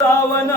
रावण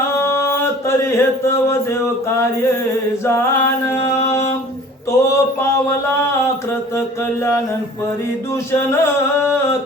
तरी हे तव देव कार्य जाण तो पावला कृत कल्याण परिदूषण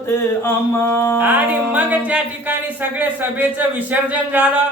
ते आम्हा. आणि मग त्या ठिकाणी सगळे सभेचं विसर्जन झालं.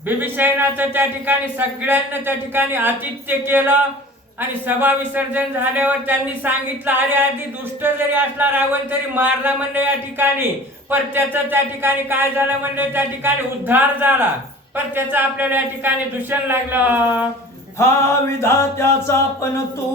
बिभीषणाचं त्या ठिकाणी सगळ्यांना त्या ठिकाणी आतिथ्य केलं आणि सभा विसर्जन झाल्यावर त्यांनी सांगितलं अरे आधी दुष्ट जरी असला रावण तरी मारला म्हणले या ठिकाणी, पण त्याचं त्या ठिकाणी काय झालं म्हणले त्या ठिकाणी उद्धार झाला, पण त्याचं आपल्याला या ठिकाणी दूषण लागलं. हा विधात्याचा पण तू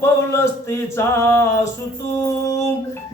पौलस्तीचा सुतू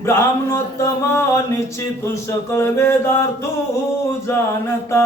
ब्राह्मणोत्तम निश्चितून सकळ वेदार्थू जाणता.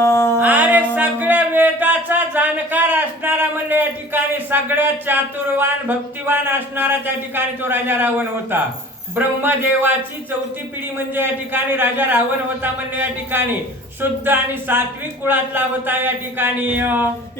अरे सगळ्या वेदाचा जाणकार असणारा म्हणजे या ठिकाणी सगळ्यात चातुर्वान भक्तिवान असणारा त्या ठिकाणी तो राजा रावण होता. ब्रह्मदेवाची चौथी पिढी म्हणजे या ठिकाणी राजा रावण होता. म्हणजे या ठिकाणी शुद्ध आणि सात्विक कुळातला होता. या ठिकाणी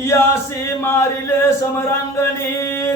यासी मारिले समरांगणी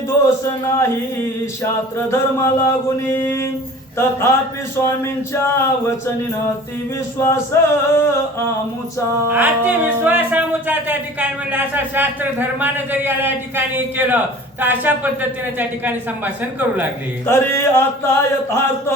दोष नाही शास्त्र धर्म लागुनी तथापि स्वामींच्या वचनीन अति विश्वास आमुचा. अति विश्वास आमुचा त्या ठिकाणी म्हणजे असा शास्त्र धर्माने जरी या ठिकाणी केलं तर अशा पद्धतीने त्या ठिकाणी संभाषण करू लागले. तरी आता यथार्थ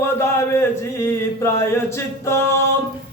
वदावेची प्रायचित्त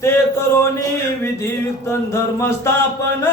ते करोनी विधियुक्त धर्म स्थापन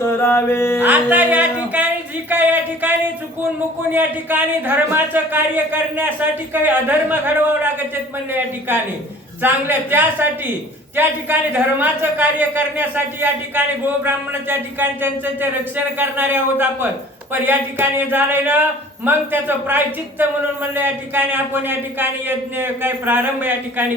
करावे. आता या ठिकाणी जी काही या ठिकाणी चुकून मुकून या ठिकाणी धर्माचं कार्य करण्यासाठी काही अधर्म घडवावं लागत म्हणजे या ठिकाणी चांगल्या त्यासाठी त्या ठिकाणी धर्माचं कार्य करण्यासाठी या ठिकाणी गोब्राह्मण त्या ठिकाणी त्यांचं ते रक्षण करणारे आहोत आपण. पण या ठिकाणी झालेलं मग त्याचं प्रायचित्त म्हणून म्हणलं या ठिकाणी आपण या ठिकाणी यज्ञ काही प्रारंभ या ठिकाणी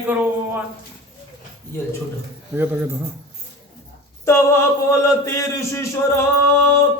करू. तव बोलती ऋषीश्वर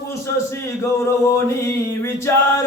पुससी गौरवोनी विचार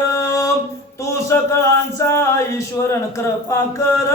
तू सकळांचा ईश्वरन कृपा कर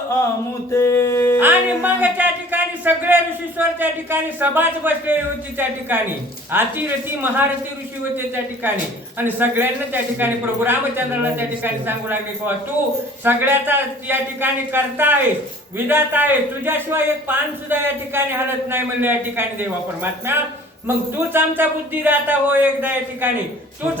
आमुते. आणि मग त्या ठिकाणी सगळे ऋषीश्वर त्या ठिकाणी सभाच बसलेली होती. त्या ठिकाणी अतिरथी महारथी ऋषी होते त्या ठिकाणी आणि सगळ्यांना त्या ठिकाणी प्रभू रामचंद्राला त्या ठिकाणी सांगू लागले की तू सगळ्याचा या ठिकाणी करता आहे विधात आहे, तुझ्याशिवाय एक पान सुद्धा या ठिकाणी हलत नाही म्हणले या ठिकाणी देवा परमात्मा. मग तूच आमचा बुद्धिदाता हो एकदा या ठिकाणी तूच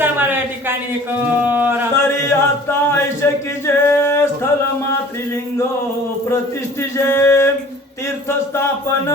आम्हाला या ठिकाणी हे कर. तरी आता ऐसे की जे स्थल मातृलिंग प्रतिष्ठिजे तीर्थस्थापन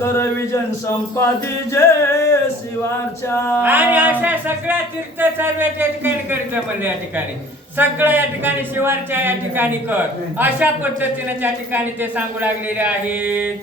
कर विजन संपादी जय शिवारच्या. आणि अशा सगळ्या तीर्थ सर्व या ठिकाणी करत म्हणले या ठिकाणी सगळं या ठिकाणी शिवारच्या या ठिकाणी कर अशा पद्धतीने त्या ठिकाणी ते सांगू लागलेले आहेत.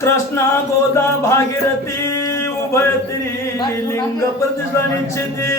कृष्णा गोदा भागीरथी उभय लिंग प्रतिष्ठानिच्छिती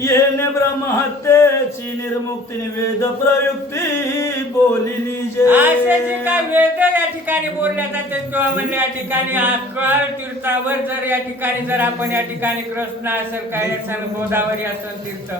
येणे ब्रह्महत्येची निर्मुक्ती वेद प्रयुक्ती बोलिली जे. असे जे काय वेद या ठिकाणी बोलले जातात किंवा म्हणजे या ठिकाणी अक्कल तीर्थावर जर या ठिकाणी जर आपण या ठिकाणी कृष्ण असेल काय असेल गोदावरी असेल तीर्थ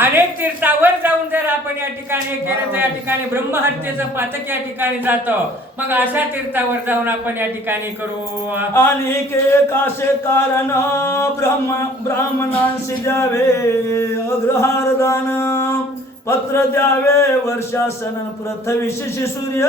अनेक तीर्थावर जाऊन जर आपण या ठिकाणी केलं तर या ठिकाणी ब्रह्महत्येचं पातक या ठिकाणी जातं. मग अशा तीर्थावर जाऊन आपण या ठिकाणी करू. आणि एक असे कारण ब्राह्मणांशी द्यावे अग्रहार दान पत्र द्यावे वर्षासन प्रथविशेषी सूर्य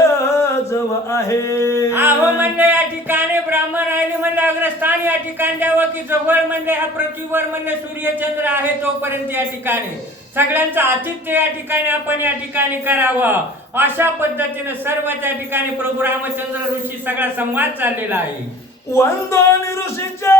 जव आहे. अहो म्हणले या ठिकाणी ब्राह्मण आहे म्हणले अग्रस्थान या ठिकाणी द्यावं की जवळ म्हणले हा पृथ्वीवर म्हणले सूर्यचंद्र आहे तोपर्यंत या ठिकाणी सगळ्यांचं आतिथ्य या ठिकाणी आपण या ठिकाणी करावं. अशा पद्धतीने सर्व त्या ठिकाणी प्रभू रामचंद्र ऋषी सगळा संवाद चाललेला आहे. वंदोनी ऋषीचे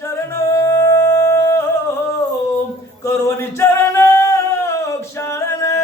चरण करोनी चरण क्षाळने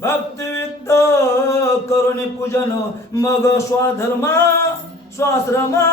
भक्तिविद्ध करोनी पूजन मग स्वधर्मा स्वाश्रमा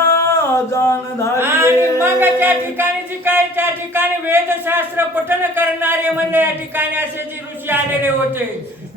जाण आणि मग त्या ठिकाणी जी काही त्या ठिकाणी वेदशास्त्र पठन करणारे म्हणजे या ठिकाणी असे जे ऋषी आलेले होते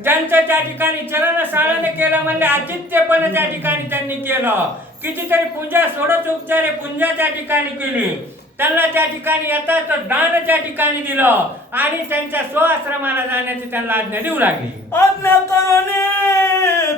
त्यांचं त्या ठिकाणी चरण साळन केलं म्हणजे आतिथ्यपण त्या ठिकाणी त्यांनी केलं. कितीतरी पूजा षोडशोपचारे पूजा त्या ठिकाणी केली. त्यांना त्या ठिकाणी येतात दान त्या ठिकाणी दिलं आणि त्यांच्या स्वआश्रमाला जाण्याची त्यांना आज्ञा देऊ लागली. आज्ञा करोनी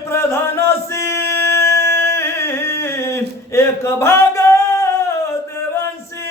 प्रधानसी एक भाग देवांसी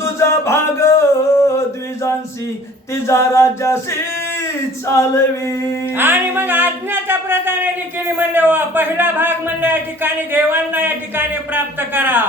तुझा भाग द्विजांसी तिजा राज्यासी चालवी. आणि मग आज्ञा पहिला भाग म्हणलं या ठिकाणी देवांना या ठिकाणी प्राप्त करा,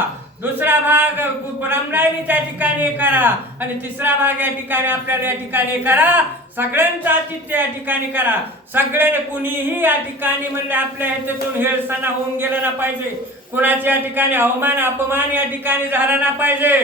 दुसरा भाग ब्रह्मरायनी त्या ठिकाणी करा, आणि तिसरा भाग या ठिकाणी आपल्याला या ठिकाणी करा, सगळ्यांचं आतिथ्य या ठिकाणी करा. सगळ्यांनी कुणीही या ठिकाणी म्हणले आपल्या ह्याच्यातून हेळसाना होऊन गेला ना पाहिजे, कुणाच्या या ठिकाणी अवमान अपमान या ठिकाणी झाला ना पाहिजे,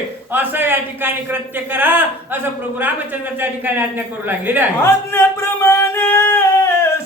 असं या ठिकाणी कृत्य करा, असं प्रभू रामचंद्र त्या ठिकाणी आज्ञा करू लागलेली आहे. आज्ञेप्रमाणे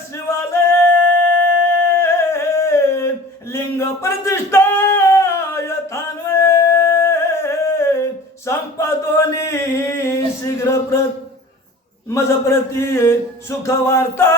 शिवालय लिंग प्रतिष्ठा यथान्वये संपादोनी शीघ्र मज प्रती सुख वार्ता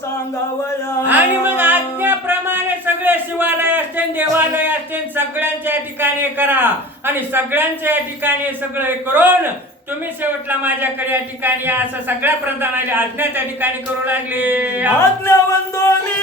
सांगावया. आणि मग आज्ञाप्रमाणे सगळे शिवालय असते, देवालय असते, सगळ्यांच्या ठिकाणी करा, आणि सगळ्यांच्या ठिकाणी सगळं हे करून तुम्ही शेवटला माझ्याकडे या ठिकाणी असं सगळ्या प्रधानाला आज्ञा त्या ठिकाणी करू लागले. आज्ञा वंदोनी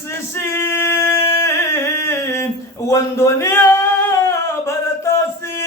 शिशी वंदोनिया भरतासी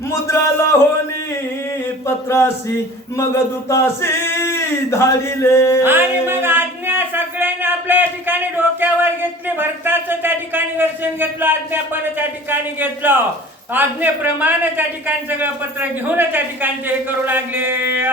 मुद्रा लाहोनी पत्रासी मग दुतासी धाडिले. आणि मग आज्ञा सगळ्यांनी आपल्या या ठिकाणी डोक्यावर घेतली, भरताचं त्या ठिकाणी दर्शन घेतलं, आज्ञापन त्या ठिकाणी घेतलं, आज्ञेप्रमाणे त्या ठिकाणी सगळं पत्र घेऊन त्या ठिकाणी ते करू लागले.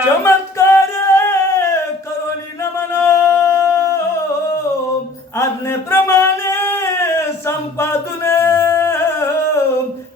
चमत्कार करोनी नमन आज्ञेप्रमाणे संपादून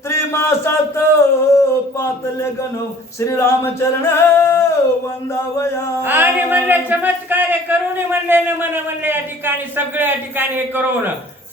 त्रिमासात पातले गण श्रीरामचरण वंदावया. आणि म्हणले चमत्कार करून म्हणले नमन म्हणले या ठिकाणी सगळ्या ठिकाणी हे करून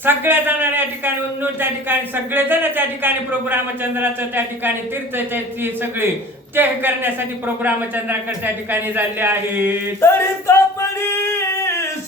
सगळ्या जणांना या ठिकाणी उन्नून त्या ठिकाणी सगळे जण त्या ठिकाणी प्रभू रामचंद्राचं त्या ठिकाणी तीर्थाचे सगळे ते करण्यासाठी प्रभू रामचंद्राकडे त्या ठिकाणी झाले आहे. तरी कापडी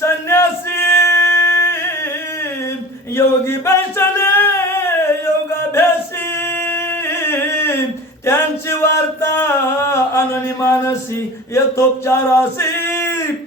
संन्यासी योगी बैसले योगाभ्यासी त्यांची वार्ता अननी मानसी यथोपचारासी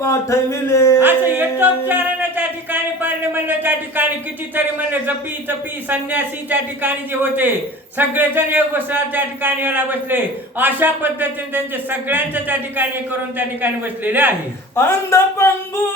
पाठविले. असं यथोपचाराने त्या ठिकाणी पाडले म्हणले, त्या ठिकाणी कितीतरी म्हणले जपी तपी संन्यासी त्या ठिकाणी जे होते सगळेजण योगसार त्या ठिकाणी यायला बसले, अशा पद्धतीने त्यांचे सगळ्यांच्या त्या ठिकाणी करून त्या ठिकाणी बसलेले आहे. अंध पंगू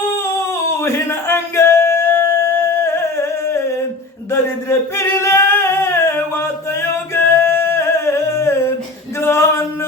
हिन अंगे दरिद्रे पिढीले वात योगे ग्रहण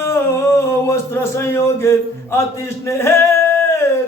वस्त्र संयोगे अतिस्नेहे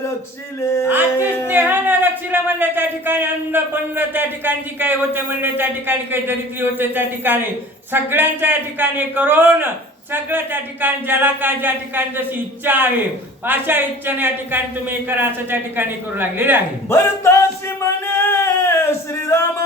रक्षिले. अतिस्नेहाने रक्षिले म्हणले त्या ठिकाणी अन्न पन्न त्या ठिकाणी जी काही होते म्हणले त्या ठिकाणी काही दरिद्री होते त्या ठिकाणी सगळ्यांच्या ठिकाणी करून सगळं त्या ठिकाणी ज्याला काय ज्या ठिकाणी जशी इच्छा आहे अशा इच्छेने या ठिकाणी तुम्ही करा असं त्या ठिकाणी करू लागलेले आहे. भरतासी म्हणे श्रीराम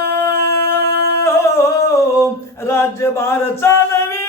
राज्यभार चालवी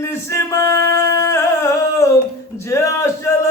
निसीमा जे अशल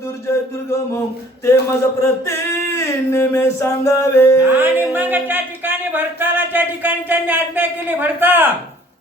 दुर्जय दुर्गम ते मज प्रती नेमे सांगावे. आणि मग त्या ठिकाणी भरताला त्या ठिकाणी त्यांनी आज्ञा केली, भरता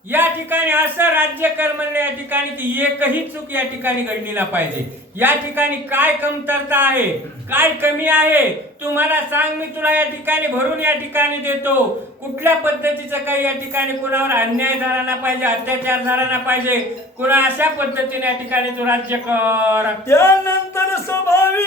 या ठिकाणी असं राज्य कर म्हणले या ठिकाणी की एकही चूक या ठिकाणी घडली ना पाहिजे. या ठिकाणी काय कमतरता आहे, काय कमी आहे तू मला सांग, मी तुला या ठिकाणी भरून या ठिकाणी देतो. कुठल्या पद्धतीचं काही या ठिकाणी कुणावर अन्याय झाला ना पाहिजे, अत्याचार झाला ना पाहिजे, कुणा अशा पद्धतीने या ठिकाणी तू राज्य कर. त्यानंतर स्वभावी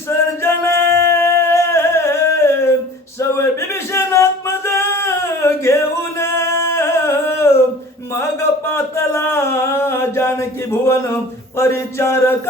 सर्जन सवय बिभीषणात्मज घेऊन मग पातला जानकी भुवन परिचारक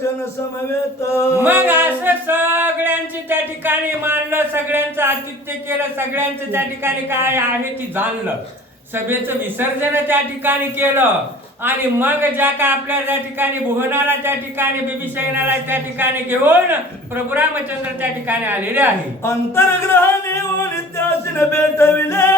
जन समवेत. मग असं सगळ्यांची त्या ठिकाणी मानलं, सगळ्यांचं आतिथ्य केलं, सगळ्यांचं त्या ठिकाणी काय आहे ती जाणलं, सभेचं विसर्जन त्या ठिकाणी केलं. आणि मग ज्या का आपल्या त्या ठिकाणी भुवनाला त्या ठिकाणी बिभीषणाला त्या ठिकाणी घेऊन प्रभू रामचंद्र त्या ठिकाणी आलेले आहे. अंतर्ग्रहाने येऊन त्यासीन भेटविले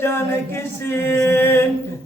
जानकीसी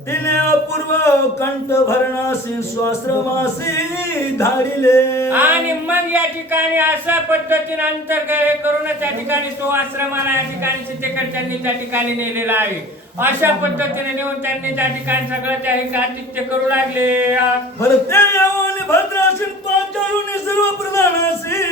तिने अपूर्व कंठ भरणासी स्वाश्रमासी धाडिले. आणि मग या ठिकाणी अशा पद्धतीने अंतर्ग्रह करून त्या ठिकाणी तो आश्रमाला या ठिकाणी सीतेकडे त्यांनी त्या ठिकाणी नेलेला आहे. अशा पद्धतीने नेऊन त्यांनी त्या ठिकाणी सगळं त्या आतिथ्य करू लागले. भरते येऊन भद्रासीन पाचारून सर्व प्रधानासी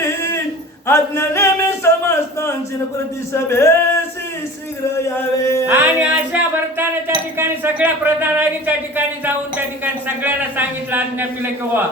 आज्ञा नेमे समस्तांसीन प्रति सभेसी शीघ्र यावे. आणि अशा भरताने त्या ठिकाणी सगळ्या प्रधानांनी त्या ठिकाणी जाऊन त्या ठिकाणी ठिकाणी सगळ्यांना सांगितलं आज्ञा पिलं किंवा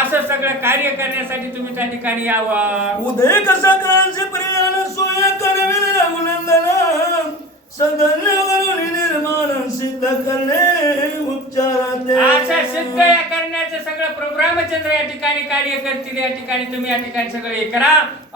असं सगळं कार्य करण्यासाठी तुम्ही त्या ठिकाणी यावं. उदय कसा क्रांती परिणाम सोया करविल रघुनंदन सदन वरून निर्माण सिद्ध करणे उपचाराते. अशा सिद्ध या करण्याचं सगळं प्रभू रामचंद्र या ठिकाणी कार्य करतील. या ठिकाणी तुम्ही या ठिकाणी सगळं हे करा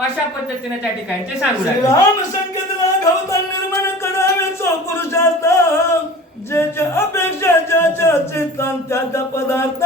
अशा पद्धतीने त्या ठिकाणी ते सांगू लागले. राम संकेत लाघवता निर्माण करावे चो पुरुषार्थ ज्याच्या अपेक्षा ज्याच्या चित्तांत त्या पदार्थ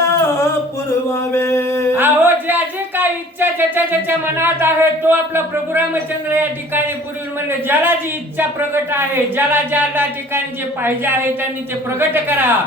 पुरवावे. अहो जे काही इच्छा ज्याच्या मनात आहे तो आपला प्रभू रामचंद्र या ठिकाणी पुरविल. म्हणले ज्याला जी इच्छा प्रगट आहे ज्याला ज्याला ठिकाणी जे पाहिजे आहे त्यांनी ते प्रगट करा.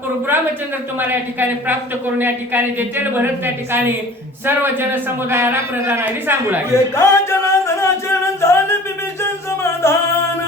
प्रभू रामचंद्र तुम्हाला या ठिकाणी प्राप्त करून या ठिकाणी देतील. भरत त्या ठिकाणी सर्व जनसमुदायाला प्रधानाने सांगू लागले. एका जनार्दनाचे झाले विभीषण समाधान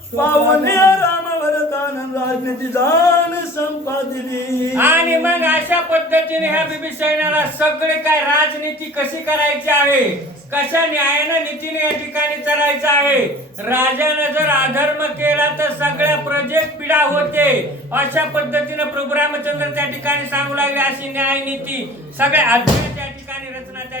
पावने राम वरदान राजनीती जाण संपादिनी. आणि मग अशा पद्धतीने ह्या बिभीषणाला सगळे काय राजनीती कशी करायची आहे कशा न्यायानं नीतीने या ठिकाणी चालायचं आहे. राजानं जर अधर्म केला तर सगळ्या प्रजेत पीडा होते. अशा पद्धतीने प्रभू रामचंद्र त्या ठिकाणी सांगू लागले. अशी न्याय नीती सगळ्या अध्याय त्या ठिकाणी रचना त्या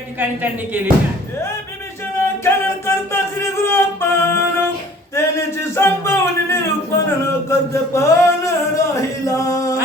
ठिकाणी त्यांनी केली. हे विभीषण खनन करता श्री गुरु आपण तेनेची संपवनी निरूपण न करते पण राहिला.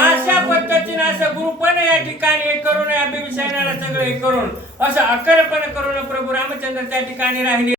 अशा पद्धतीने असं गुरुपण या ठिकाणी हे करून या बिभीषणाला सगळं हे करून असं अकरपण करून प्रभू रामचंद्र त्या ठिकाणी राहिले.